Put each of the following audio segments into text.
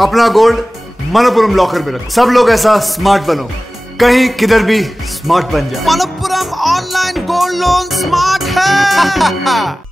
अपना gold Manappuram locker में रख। सब लोग ऐसा स्मार्ट बनो, कहीं किधर भी स्मार्ट बन जाए। Manappuram online gold loan smart है।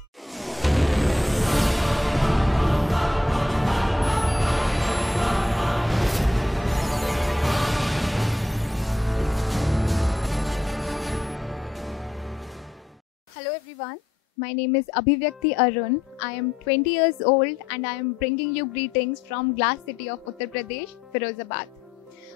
Hello everyone, my name is ABHIVYAKTI ARUN. I am 20 years old and I am bringing you greetings from Glass City of Uttar Pradesh, Firozabad.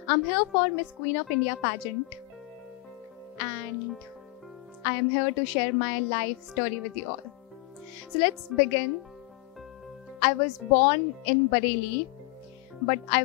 I'm here for Miss Queen of India pageant and I am here to share my life story with you all. So let's begin. I was born in Bareilly, but I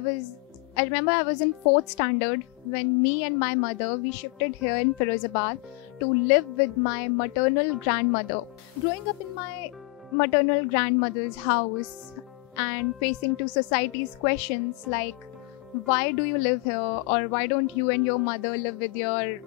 remember I was in 4th standard when me and my mother, we shifted here in Firozabad to live with my maternal grandmother. Growing up in my maternal grandmother's house and facing to society's questions like, why do you live here, or why don't you and your mother live with your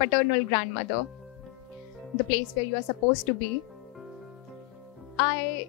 paternal grandmother, the place where you are supposed to be, I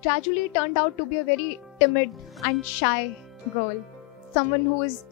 gradually turned out to be a very timid and shy girl. Someone who is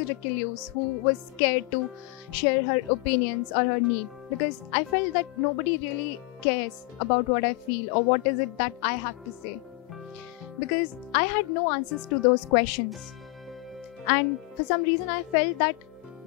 a recluse, who was scared to share her opinions or her need, because I felt that nobody really cares about what I feel or what is it that I have to say, because I had no answers to those questions. And for some reason I felt that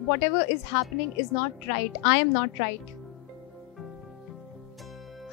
whatever is happening is not right. I am not right.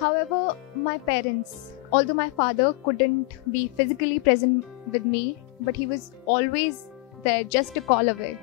However, my parents, although my father couldn't be physically present with me, but he was always there just a call away.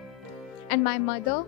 And my mother,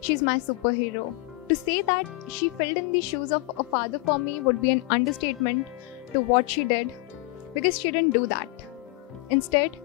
she's my superhero. To say that she filled in the shoes of a father for me would be an understatement to what she did, because she didn't do that. Instead,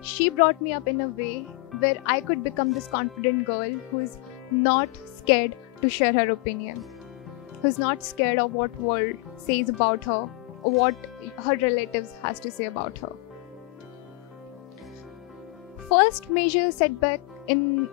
she brought me up in a way where I could become this confident girl who is not scared to share her opinion, who's not scared of what world says about her or what her relatives has to say about her. First major setback in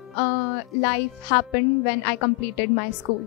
life happened when I completed my school.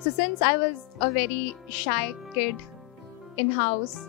So since I was a very shy kid in house,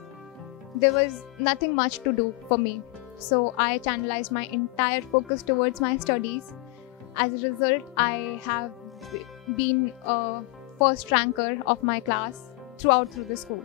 there was nothing much to do for me. So I channelized my entire focus towards my studies. As a result, I have been a first ranker of my class through the school.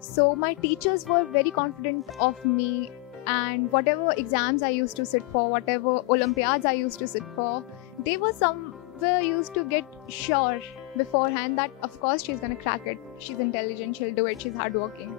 So my teachers were very confident of me, and whatever exams I used to sit for, whatever Olympiads I used to sit for, they were somewhere used to get sure beforehand that of course she's gonna crack it, she's intelligent, she'll do it, she's hardworking.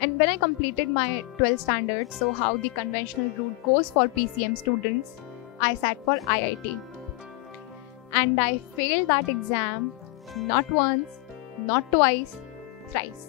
And when I completed my 12th standard, so how the conventional route goes for PCM students, I sat for IIT. And I failed that exam not once, not twice, thrice.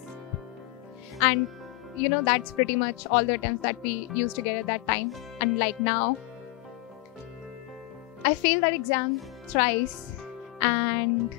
And you know, that's pretty much all the attempts that we used to get at that time. Unlike now, I failed that exam thrice, and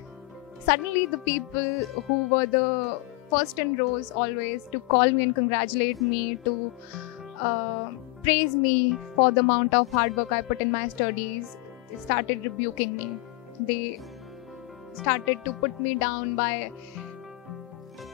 suddenly the people who were the first in rows always to call me and congratulate me, to praise me for the amount of hard work I put in my studies, they started rebuking me. They started to put me down by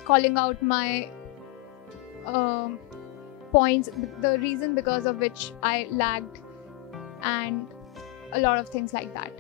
calling out my points, the reason because of which I lagged, and a lot of things like that.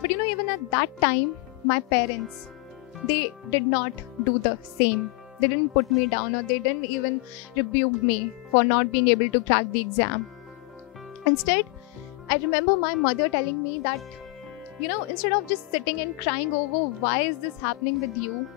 But you know, even at that time, my parents, they did not do the same. They didn't put me down, or they didn't even rebuke me for not being able to crack the exam. Instead, I remember my mother telling me that, you know, instead of just sitting and crying over why is this happening with you,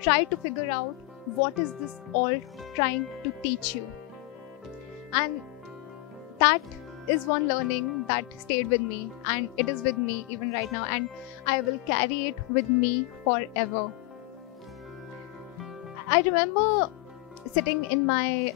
try to figure out what is this all trying to teach you. And that is one learning that stayed with me, and it is with me even right now, and I will carry it with me forever. I remember sitting in my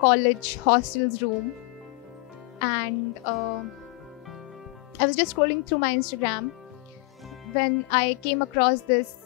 college hostel's room, and I was just scrolling through my Instagram when I came across this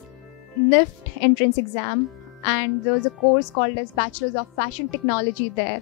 NIFT entrance exam, and there was a course called as Bachelor's of Fashion Technology there.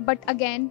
But again,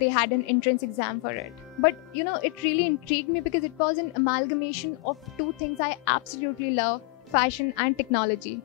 they had an entrance exam for it. But you know, it really intrigued me because it was an amalgamation of two things I absolutely love, fashion and technology.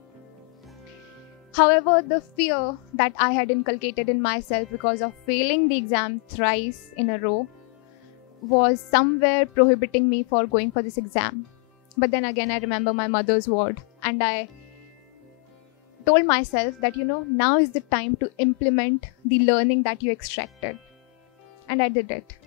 However, the fear that I had inculcated in myself because of failing the exam thrice in a row was somewhere prohibiting me for going for this exam. But then again, I remember my mother's word, and I told myself that, now is the time to implement the learning that you extracted. And I did it.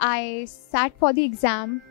I sat for the exam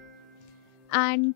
and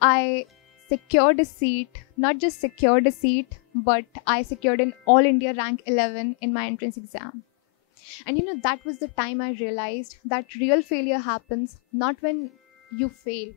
I secured a seat, not just secured a seat, but I secured an All India rank 11 in my entrance exam. And that was the time I realized that real failure happens not when you fail,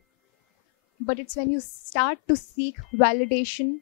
but it's when you start to seek validation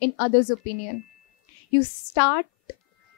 in others' opinion. You start,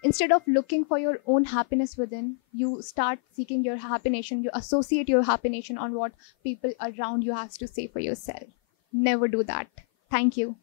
instead of looking for your own happiness within, you start seeking your happiness. You associate your happiness on what people around you has to say for yourself. Never do that. Thank you.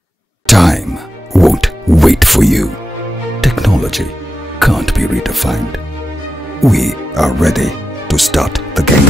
Time won't wait for you. Technology can't be redefined. We are ready to start the game.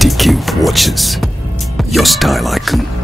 DQ watches, your style icon.